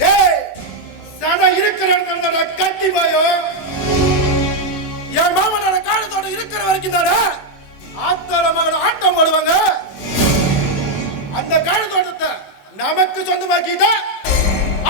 டேய், சட இருக்கிற இடத்துல கட்டி போயோ. என் மாமனோட காலத்தோட இருக்கிற வரைக்கும் தானே ஆத்தோட மகன் ஆட்டம் போடுவாங்க. அந்த காலத்தோட்டத்தை நமக்கு சொந்தமாக்கிட்டா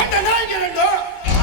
அந்த நாய்க்கு ரெண்டும்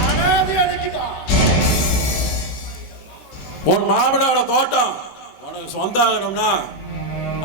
அனாதி அடிக்கிட்டா. உன் மாமனோட தோட்டம் உனக்கு சொந்தம் ஆகணும்னா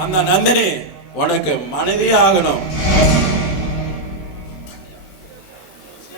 அந்த நந்தினி உனக்கு மனைவி ஆகணும்.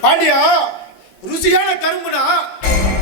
பாண்டியா, ருசியான கரும்புனா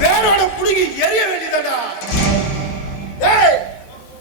வேரோட புடுங்கி எரிய வேண்டியதா. ஏய்,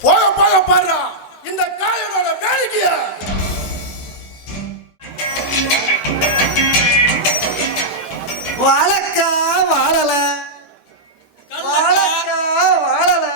போக போக பாடுறா இந்த காயோட வேலைக்கிய. வாழக்கா வாழல, வாழக்கா வாழல,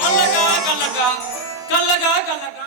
கல்லகா கல்லகா கல்லகா கல்லகா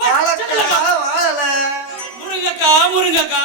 வாழக்கா வாழல, முருங்கக்கா முருங்கக்கா.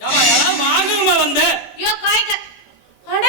யாரும் வாங்குமா வந்து? யோ காய்க. அட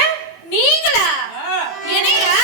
நீங்களா? என்னையா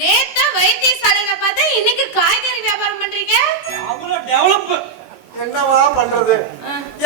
நேத்தா வைத்தியசாலையில பார்த்தா இன்னைக்கு காய்கறி வியாபாரம் பண்றீங்க? அவ்வளவு டெவலப். என்னவா பண்றது,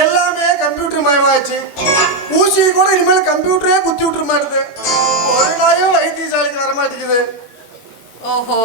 எல்லாமே கம்ப்யூட்டர் மயமாச்சு. ஊசி கூட இனிமேல் கம்ப்யூட்டரே குத்தி விட்டுற மாட்டுது. ஒரு நாயும் வைத்தியசாலைக்கு வர மாட்டேங்குது. ஓஹோ,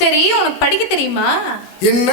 சரி, உனக்கு படிக்க தெரியுமா? என்ன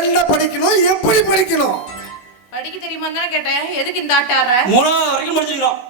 என்ன படிக்கணும், எப்படி படிக்கணும்? படிக்க தெரியுமான்னு தானே கேட்டேன். எதுக்கு இந்த ஆட்டார? மூணாவது வரைக்கும் படிச்சுக்கிறோம்.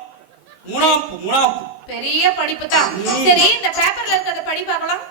மூணாம் பெரிய படிப்பு தான். சரி, இந்த பேப்பர்ல இருக்கிறத படி பார்க்கலாம்.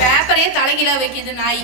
பேப்பரே தலைகீழா வைக்குது நாய்.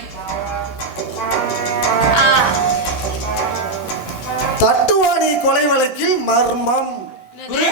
தட்டுவாணி கொலை வழக்கில் மர்மம்.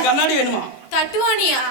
கண்ணாடி வேணுமா? தட்டுவாணியா?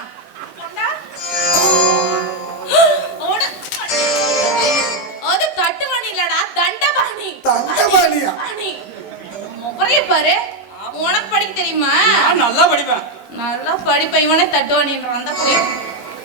அது தட்டுவாணி இல்லடா, தண்டபாணி. தண்டபாணியா? பாணி. முகரைய பாரு. உனக்கு படிக்க தெரியுமா? நான் நல்லா படிப்பேன். நல்லா படிப்பேன். இவனே தட்டுவாணின்றான் தான் புரியும்.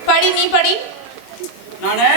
படி, நீ படி. நானே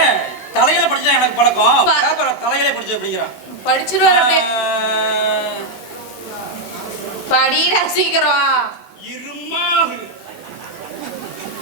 தலையில படிச்சா எனக்கு பழக்கம். பா- பேப்பரை தலையில படிச்சு படிக்கிறேன். படிச்சிருவாரு அப்படியே. படிடா சீக்கிரம். இருமா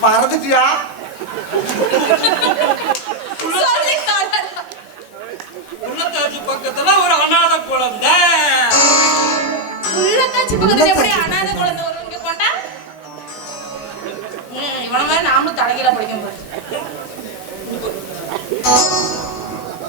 பறந்துட்டியா? சொல்லி தரடா. உள்ளத்தாச்சி பக்கத்துல ஒரு அநாத குழந்தை. உள்ளத்தாச்சி பக்கத்துல எப்படி அனாதை குழந்தை வரும் இங்க கொண்டா? இவன மாதிரி நாமளும் தலைகீழ படிக்க போறோம்.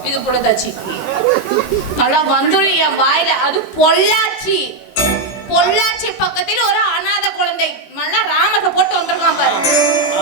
இது புள்ளத்தாச்சி. நல்லா வந்துரு என் வாயில. அது பொள்ளாச்சி. பொள்ளாச்சி பக்கத்தில் ஒரு அனாதை குழந்தை. நல்லா ராமத்தை போட்டு வந்திருக்கான் பாரு.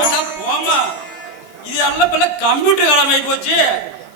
ஆனா போமா, இது அல்ல பல கம்ப்யூட்டர் காலம் ஆகி போச்சு.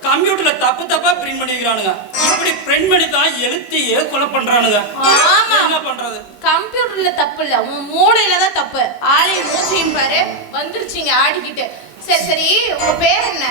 கம்ப்யூட்டர்ல தப்பு தப்பா பிரிண்ட் பண்ணிக்கிறானுங்க. இப்படி பிரிண்ட் பண்ணி தான் எழுத்தையே கொலை பண்றானுங்க. ஆமா. என்ன பண்றது? கம்ப்யூட்டர்ல தப்பு இல்ல, உன் மூளையில தான் தப்பு. ஆளையும் மூச்சையும் பாரு வந்துருச்சுங்க ஆடிக்கிட்டு. சரி சரி, உங்க பேர் என்ன?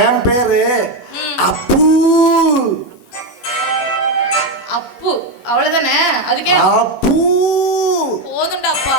என் பேரு அப்பு. அப்பு அவ்வளவுதானே? அதுக்கே அப்பு. போதுண்டாப்பா.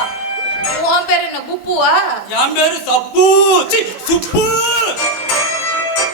உன் பேர் என்ன? குப்புவா? என் பேரு சப்பு. சீ, சுப்பு.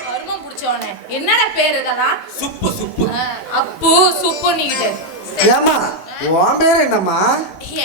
கருமம் புடிச்சவனே, என்னடா பேர் இதெல்லாம்? சுப்பு சுப்பு. அப்பு சுப்பு நீக்கிட்டு. ஏமா உன் பேர் என்னம்மா?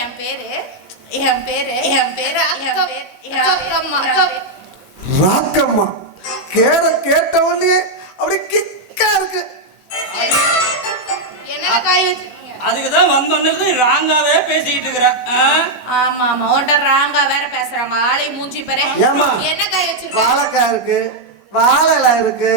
என் பேரு அக்கம்மா. ராக்கம்மா. கேட்டவனே அப்படி கிக்கா இருக்கு. என்னடா காய் வச்சிருக்கீங்க? அதுக்குதான் வந்தோன்னு ராங்காவே பேசிக்கிட்டு இருக்கிறேன். ஆமா ஆமா, உன்ட ராங்கா வேற பேசுறாங்க. ஆளை மூஞ்சி பாரு. ஏம்மா? என்ன காய் வச்சிருக்க? வாழைக்காய் இருக்கு, வாழைல இருக்கு,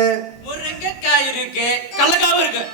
முருங்கைக்காய் இருக்கு, கடலக்காவும் இருக்கு.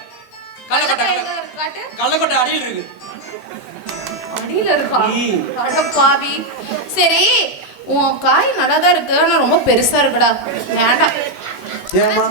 கடலக்கொட்டை காட்டு. கடலக்கொட்டை அடியில் இருக்கு. அடியில இருக்கா? அட பாவி. சரி, உன் காய் நல்லாதான் இருக்கு, ஆனா ரொம்ப பெருசா இருக்குடா. வேண்டாம். ஏமா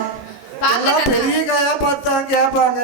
எல்லாம் பெரிய காயா பார்த்தாங்க கேட்பாங்க.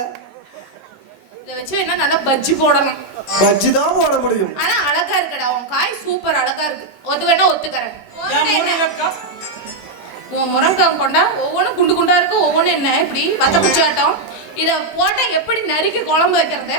இதை வச்சு என்ன நல்லா பஜ்ஜி போடணும். பஜ்ஜி தான் போட முடியும். ஆனா அழகா இருக்குடா, உன் காய் சூப்பர் அழகா இருக்கு. வேணா ஒத்துக்கறேன். உன் முருங்கைக்காய் கொண்டா ஒவ்வொன்றும் குண்டு குண்டா இருக்கு. ஒவ்வொன்றும் என்ன இப்படி வத்த குச்சாட்டம். இத போட்டா எப்படி நறுக்கி குழம்பு வைக்கிறது?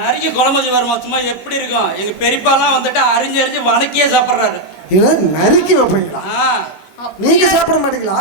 நறுக்கி குழம்பு வச்சு வருமா? சும்மா எப்படி இருக்கும்? எங்க பெரியப்பாலாம் வந்துட்டு அரிஞ்சு அரிஞ்சு வணக்கியே சாப்பிடுறாரு. இதை நறுக்கி வைப்பீங்களா? நீங்க சாப்பிட மாட்டீங்களா?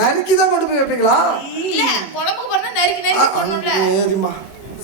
நறுக்கி தான் கொண்டு போய் வைப்பீங்களா? இல்ல, குழம்பு பண்ணா நறுக்கி நறுக்கி போடணும்ல. ஏறிமா.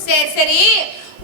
சரி சரி,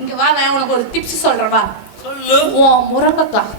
இங்க வா, நான் உனக்கு ஒரு டிப்ஸ் சொல்றேன் வா. சொல்லு. உன் முருங்கைக்காய்,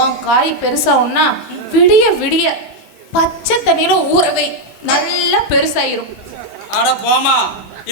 உன் காய் பெருசாகும்னா விடிய விடிய பச்சை தண்ணியில ஊற வை, நல்லா பெருசாயிரும். அட போமா,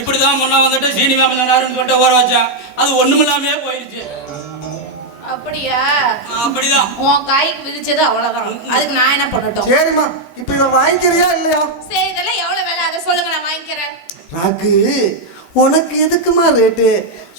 இப்படிதான் முன்ன வந்துட்டு சீனி மாமன் சொல்லிட்டு ஊற வச்சேன். அது ஒண்ணுமில்லாமே போயிருச்சு. அப்படியா? அப்படிதான். உன் காய்க்கு விதிச்சது அவ்வளவுதான். அதுக்கு நான் என்ன பண்ணட்டும்? சரிம்மா, இப்ப இதை வாங்கிக்கிறியா இல்லையா? சரி, இதெல்லாம் எவ்வளவு வேலை அதை சொல்லுங்க, நான் வாங்கிக்கிறேன். ராக்கு, உனக்கு எதுக்குமா ரேட்டு?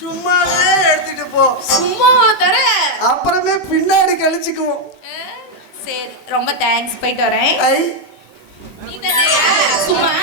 சும்மாவே எடுத்துட்டு போ. சும்மாவா தர? அப்புறமே பின்னாடி கழிச்சுக்குவோம். சரி, ரொம்ப தேங்க்ஸ், போயிட்டு வரேன். ஐ, நீ தரியா? சும்மா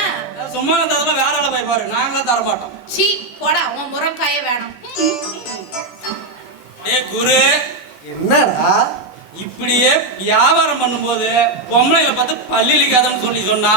சும்மா தரலாம், வேற ஆளை போய் பாரு. நாங்களாம் தர மாட்டோம். சீ போடா, உன் முருங்கைக்காயே வேணும். ஏய் குரு, என்னடா இப்படியே வியாபாரம் பண்ணும்போது பொம்பளைங்களை பார்த்து பள்ளிக்காதன்னு சொன்னா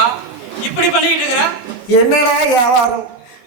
இப்படி பண்ணிக்கிட்டு இருக்கிற? என்னடா வியாபாரம்?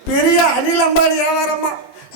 பெரிய அனில் அம்பானி வியாபாரமா?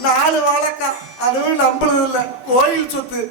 4 வாழைக்காய், அதுவும் நம்புறது இல்ல, கோயில் சொத்து.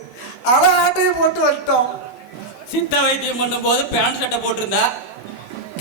அதை ஆட்டையை போட்டு வந்துட்டோம். சித்த வைத்தியம் பண்ணும் போது பேண்ட் சட்டை போட்டிருந்தா,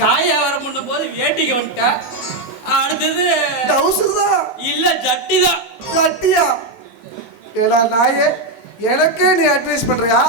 காய் வியாபாரம் பண்ணும் போது வேட்டிக்கு வந்துட்டா, அடுத்தது டவுசர் தான் இல்ல ஜட்டி தான். சட்டியா? ஏடா நாயே, எனக்கே நீ அட்வைஸ் பண்றியா?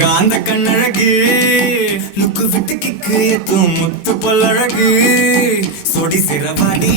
காந்த கண்ணழகு லுக்கு விட்டு கிக்கு எத்தும் முத்து பல்லழகு சொடி சிறவாடி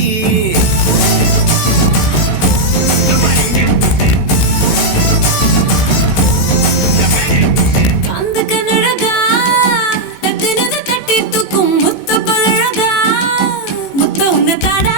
அந்த கண்ணழகா தக்குனது கட்டி தூக்கும் முத்த பழகா முத்த உன்ன தாடா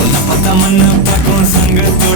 உன்னை பத்த மண்ண பக்கம் சங்கத்து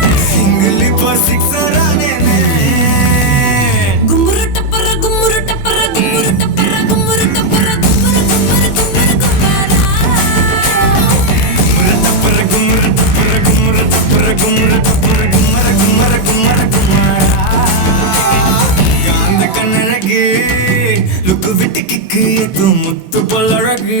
கிக்கு ஏத்து முத்து பொல்லழகு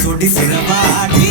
சொடி சிறவாடி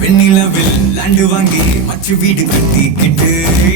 வெண்ணிலவில் லேண்டு வாங்கி மச்சு வீடு கட்டிக்கிட்டு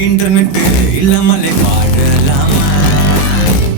இன்டர்நெட் இல்லாமலே வாழலாமா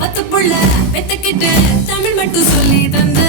பத்து புள்ள பெத்துக்கிட்டு தமிழ் மட்டும் சொல்லி தந்த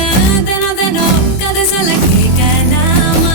தினம் தினம் கதை சொல்ல கேட்கலாமா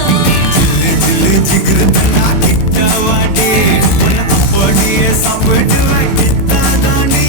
சில்லு சிக்கிரு தண்டா கிட்ட வாடி உன்னை அப்படியே சாப்பிட்டு கிட்டா தாண்டி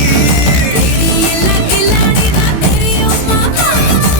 எல்லாம் கில்லாடி தான் தெரியும் மாமா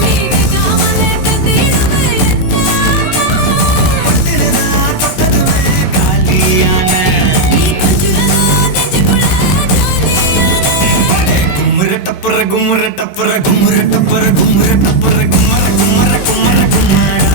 நீங்க காமலே தந்திடுவே காலியான நீ கொஞ்சம் நெஞ்சுக்குள்ள ஜாலியான கும்முற டப்புற கும்முற டப்புற கும்முற டப்புற கும்முற டப்புற கும்மர கும்மர கும்மர கும்மரா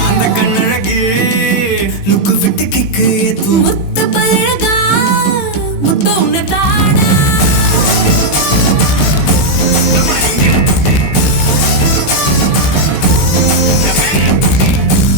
அந்த கண்ணழகே லுக்கு விட்டு கிக்கு ஏத்து முத்து பழகா முத்த உன்னை தாடா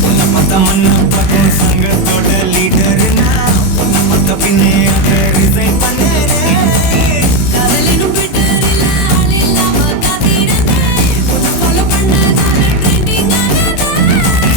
உன்னை பார்த்த மண்ண பக்கம் சங்கத்தோட லீடர்னா உன்னை பார்த்த பின்னே அதை ரிசைன் பண்ணேனே காதலினும் ட்விட்டரில் ஆள் இல்லாம காத்திருந்தேன் உன்னை ஃபாலோ பண்ணதால ட்ரெண்டிங் ஆனதா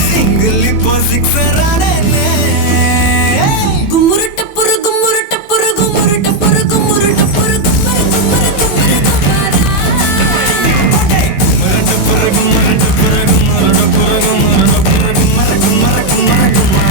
சிங்கிள் இப்போ சிக்ஸர் ஆனேனே கும்முருட்ட புரு கும்முருட்ட புரு கும்முருட்ட புரு கும்முருட்ட புரு கும்மர கும்மர கும்மர கும்மரா கும்மரட்ட புற கும்மரட்ட புற கும்மரட்ட புற கும்மரட்ட புற கும்மர கும்மர கும்மர கும்மரா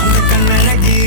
அந்த கண்ணழகி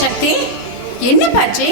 சக்தி என்ன பாச்சு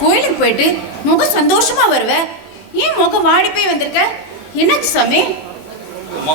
கோயிலுக்கு போயிட்டு முகம் சந்தோஷமா வருவ ஏன் முகம் வாடி போய் வந்திருக்க என்னாச்சு சாமி அம்மா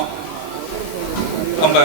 நம்ம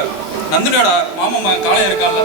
நந்தினியோட மாமன் மகன் காளையா இருக்கான்ல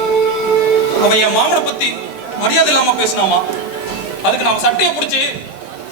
அவன் என் மாமனை பத்தி மரியாதை இல்லாம பேசினாமா அதுக்கு நான் சட்டையை பிடிச்சி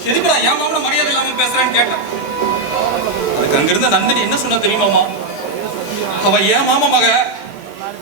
எதுக்குடா என் மாமனை மரியாதை இல்லாம பேசுறேன்னு கேட்டேன் அதுக்கு அங்க இருந்த நந்தினி என்ன சொன்ன தெரியுமாமா அவ ஏன் மாமா மக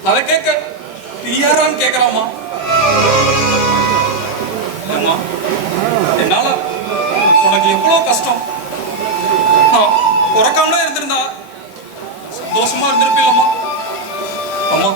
அதை கேட்க நீ யாரான்னு கேக்குறாமா அம்மா என்னால உனக்கு எவ்வளவு கஷ்டம் நான் உறக்காமலே இருந்திருந்தா சந்தோஷமா இருந்திருப்பில்லம்மா அம்மா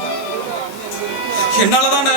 என்னாலதானே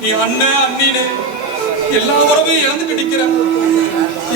நீ அண்ணன் அண்ணின்னு எல்லா உறவையும் இழந்துட்டு நிக்கிற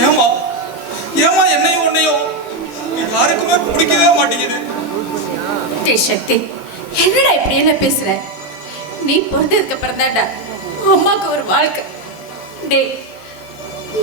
ஏமா ஏமா என்னையும் உன்னையும் யாருக்குமே பிடிக்கவே மாட்டேங்குது டேய் சக்தி என்னடா இப்படி என்ன பேசுற நீ பிறந்ததுக்கு அப்புறம் தான்டா அம்மாக்கு ஒரு வாழ்க்கை டேய்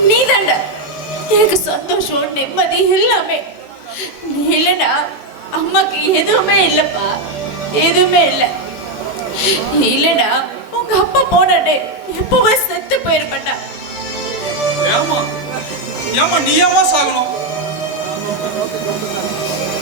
நீ தான்டா எனக்கு சந்தோஷம் நிம்மதி எல்லாமே நீ இல்லைன்னா அம்மாக்கு எதுவுமே இல்லப்பா எதுவுமே இல்லை நீ இல்லைன்னா உங்க அப்பா போனே எப்பவே செத்து போயிருப்பா ஏமா ஏமா நீ ஏமா சாகணும்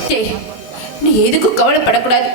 டேய் நீ எதுக்கும் கவலைப்படக்கூடாது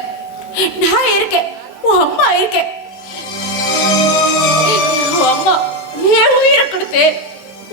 நான் இருக்கேன் உன் அம்மா இருக்கேன் உன் அம்மா ஏன் உயிரை கொடுத்து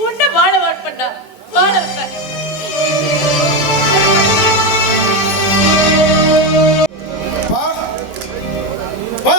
உன்னை வாழ வாழப்பட்டா வாழ வைப்பேன் பா பா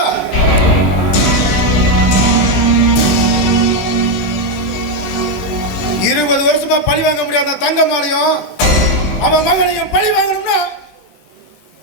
20 வருஷமா பழி வாங்க முடியாத தங்கம்மாளையும் அவன் மகனையும் பழி வாங்கணும்னா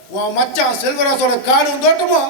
உன் மச்சான் செல்வராசோட காடும் தோட்டமும்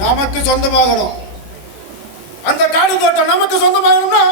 நமக்கு சொந்தமாகணும். அந்த காடும் தோட்டம் நமக்கு சொந்தமாகணும்னா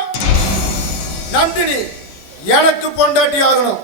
நந்தினி எனக்கு பொண்டாட்டி ஆகணும்.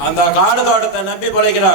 அந்த காடு தோட்டத்தை நம்பி பிழைக்கிற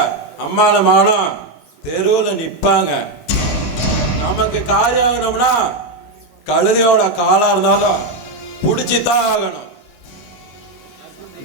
அம்மாவும் மகனும் தெருவில் நிற்பாங்க. நமக்கு காரியம் ஆகணும்னா கழுதையோட காலா இருந்தாலும் பிடிச்சித்தான் ஆகணும்.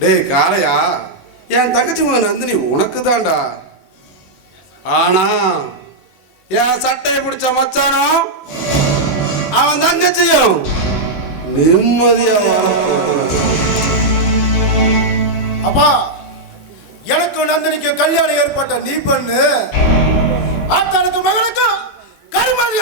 டேய் காளையா, என் தங்கச்சி மகன் நந்தினி உனக்கு தான்டா. ஆனா என் சட்டையை பிடிச்ச மச்சானோ அவன் தங்கச்சியும் நிம்மதியா அப்பா, எனக்கு நந்தினிக்கு கல்யாணம் ஏற்பட்ட நீ பண்ணு, ஆத்தாளுக்கு மகனுக்கும் கருமாதி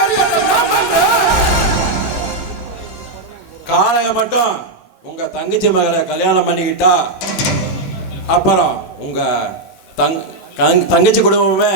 காளைய மட்டும் உங்க தங்கச்சி மகளை கல்யாணம் பண்ணிக்கிட்டா அப்புறம் உங்க தங்கச்சி குடும்பமே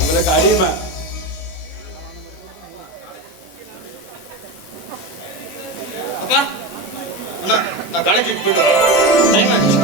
உங்களுக்கு அடிமை. அப்பா அண்ணா, நான் காலேஜுக்கு போயிட்டு டைம் ஆயிடுச்சு.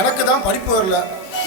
எனக்கு தான் படிப்பு வரல,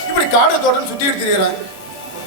இப்படி காடு தோட்டம் சுத்தி இருக்கிறேன்.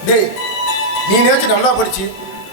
டேய், நீ நேச்சு நல்லா படிச்சு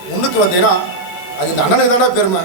முன்னுக்கு வந்தீங்கன்னா அது இந்த அண்ணனுக்கு தானே பெருமை.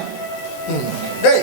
டேய்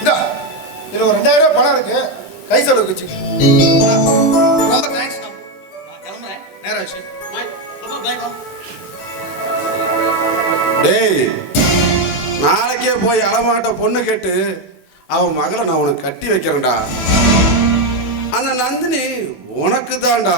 இந்தா, இதுல ஒரு 2000 ரூபாய் பணம் இருக்கு, கை செலவுக்கு வச்சு. ரொம்ப தேங்க்ஸ். நான் கிளம்புறேன், நேரம் ஆச்சு. பாய். அப்பா பாய். டேய், நாளைக்கே போய் அளமாட்ட பொண்ணு கேட்டு அவன் மகளை நான் உனக்கு கட்டி வைக்கிறேன்டா. அந்த நந்தினி உனக்கு தான்டா.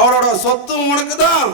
அவரோட சொத்தும் உனக்கு தான்,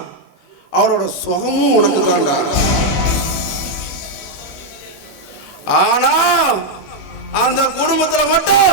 அவரோட சுகமும் உனக்கு தான்டா. ஆனா அந்த குடும்பத்துல மட்டும்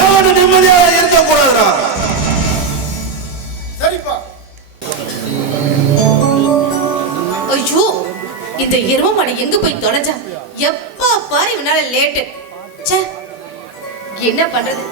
எவனும் நிம்மதியாக இருக்கக்கூடாதுடா. சரிப்பா. ஐயோ, இந்த எருமமாடு எங்க போய் தொலைஞ்சா? எப்பா பாரு இவனால லேட்டு. ச்சே, என்ன பண்றது?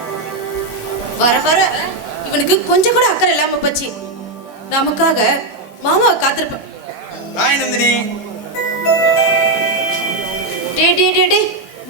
வர வர இவனுக்கு கொஞ்சம் கூட அக்கறை இல்லாம போச்சு. நமக்காக மாமாவை காத்திருப்பேன். பாய் நந்தினி. டே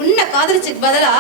உன்னை காதலிச்சதுக்கு பதிலா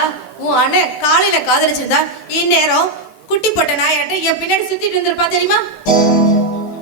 உன் அண்ணன் காலையில காதலிச்சிருந்தா இந்நேரம் குட்டி போட்ட நாயாட்ட என் பின்னாடி சுத்திட்டு இருந்திருப்பா தெரியுமா?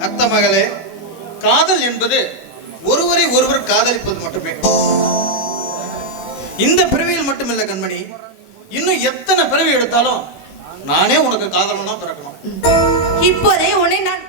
அத்த மகளே, காதல் என்பது ஒருவரை ஒருவர் காதலிப்பது மட்டுமே. இந்த பிறவியில் மட்டுமில்ல கண்மணி, இன்னும் எத்தனை பிறவி எடுத்தாலும் நானே உனக்கு காதலனா பிறக்கணும். இப்போதே உன்னை நான்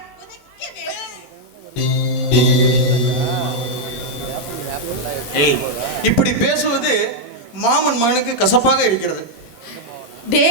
ஏய், இப்படி பேசுவது மாமன் மகனுக்கு கசப்பாக இருக்கிறது. டே,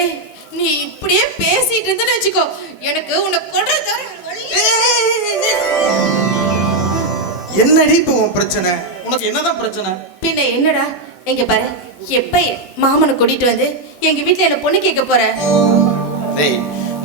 நீ இப்படியே பேசிட்டு இருந்தேன்னு வச்சுக்கோ, எனக்கு உன்னை கொல்றது தவிர வேற வழி. என்னடி இப்போ உன் பிரச்சனை? உனக்கு என்னதான் பிரச்சனை? பின்ன என்னடா, எங்க பாரு, எப்ப மாமனை கூட்டிட்டு வந்து எங்க வீட்டுல என்ன பொண்ணு கேட்க போற? டேய்,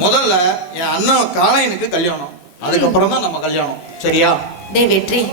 முதல்ல என் அண்ணன் காளையனுக்கு கல்யாணம், அதுக்கப்புறம் தான் நம்ம கல்யாணம், சரியா? டே வெற்றி,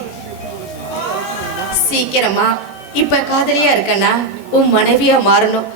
சீக்கிரமா இப்ப காதலியா இருக்கனா உன் மனைவியா மாறணும்.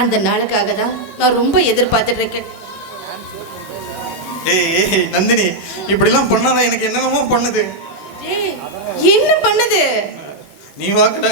அந்த நாளுக்காக தான் நான் ரொம்ப எதிர்பார்த்துட்டு இருக்கேன். ஏய் நந்தினி, இப்படிலாம் பண்ணாதான் எனக்கு என்னென்னமோ பண்ணுது. டேய், என்ன பண்ணுது? நீ வாக்கட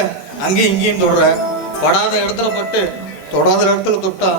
அங்கேயும் இங்கேயும் தொடுற, படாத இடத்துல பட்டு தொடாத இடத்துல தொட்டா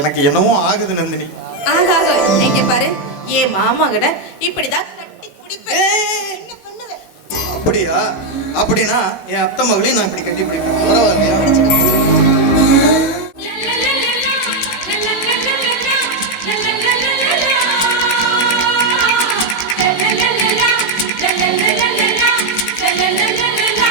எனக்கு என்னமோ ஆகுது நந்தினி. ஆகாக எங்க பாரு, ஏ மாமா கிட்ட இப்படிதான் கட்டி குடிப்பேன். அப்படியா? அப்படின்னா என் அத்தை மகளையும் நான் இப்படி கட்டி பிடிப்பேன், பரவாயில்லையா?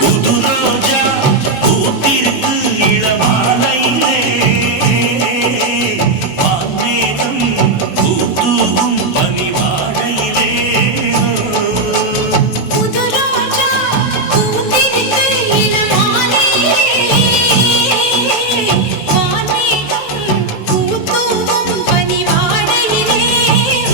புது ரோஜா பூத்திருக்கு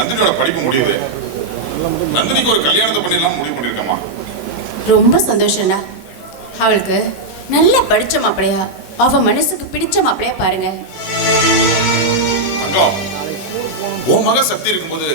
நந்தினியோட படிப்பு முடியுது. நந்தினிக்கு ஒரு கல்யாணத்தை பண்ணிடலாம் முடிவு பண்ணிருக்கேம்மா. ரொம்ப சந்தோஷம்டா. அவளுக்கு நல்லா படிச்ச மாப்பிளையா, அவ மனசுக்கு பிடிச்ச மாப்பிளையா பாருங்க. அக்கா, உன் மக சக்தி இருக்கும்போது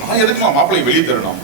நான் எதுக்குமா மாப்பிள்ளை வெளியே தரணும்?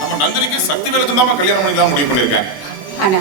நம்ம நந்தினிக்கு சக்தி வேலைக்கு தான் கல்யாணம் பண்ணிடலாம் முடிவு பண்ணிருக்கேன். ஆனா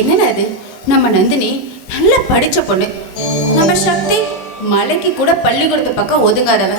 என்னன்னா அது, நம்ம நந்தினி நல்ல படிச்ச பொண்ணு, நம்ம சக்தி மலைக்கு கூட பள்ளிக்கூடத்து பக்கம் ஒதுங்காதவ.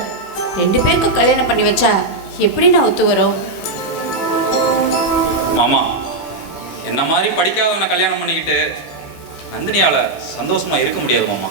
2 பேருக்கு கல்யாணம் பண்ணி வச்சா எப்படி நான் ஒத்து வரும்? மாமா, என்ன மாதிரி படிக்காதவனை கல்யாணம் பண்ணிக்கிட்டு நந்தினியால சந்தோஷமா இருக்க முடியாது மாமா.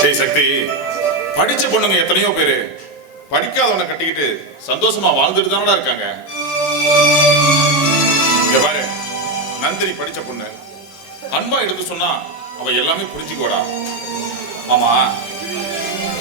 டேய் சக்தி, படிச்ச பொண்ணுங்க எத்தனையோ பேரு படிக்காதவனை கட்டிக்கிட்டு சந்தோஷமா வாழ்ந்துட்டு தானடா இருக்காங்க. இங்க பாரு, நந்தினி படிச்ச பொண்ணு, அன்பா எடுத்து சொன்னா அவ எல்லாமே புரிஞ்சுக்கோடா. மாமா,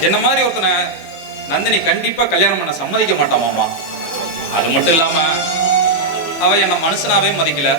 என்ன மாதிரி ஒருத்தனை நந்தினி கண்டிப்பா கல்யாணம் பண்ண சம்மதிக்க மாட்டான் மாமா. அது மட்டும் இல்லாம அவ என்ன மனுஷனாவே மதிக்கல,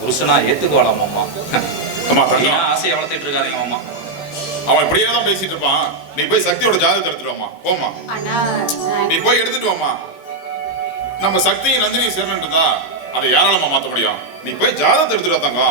புருஷனா ஏத்துக்குவாளா மாமா. ஏன் ஆசையை வளர்த்துட்டு இருக்காதீங்க மாமா. அவன் இப்படியே தான் பேசிட்டு இருப்பான். நீ போய் சக்தியோட ஜாதகத்தை எடுத்துட்டு வாமா. போமா, நீ போய் எடுத்துட்டு வாமா. நம்ம சக்தியும் நந்தினியும் சேர்ந்துட்டா அதை யாராலமா மாத்த முடியும்? நீ போய் ஜாதகத்தை எடுத்துட்டு வாங்க.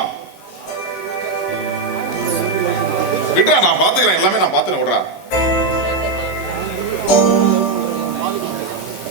விட்டா நான் பாத்துக்கிறேன், எல்லாமே நான் பாத்துறேன். விடுறா.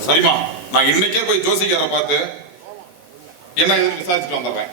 சரிமா, நான் இன்னைக்கே போய் ஜோசிக்கார பார்த்து என்ன எதுன்னு விசாரிச்சுட்டு வந்துடுறேன்.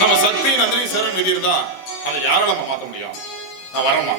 நம்ம சக்தி நந்தினி சேரன் விதி இருந்தா அதை யாரால மாத்த முடியும்? நான் வரேம்மா.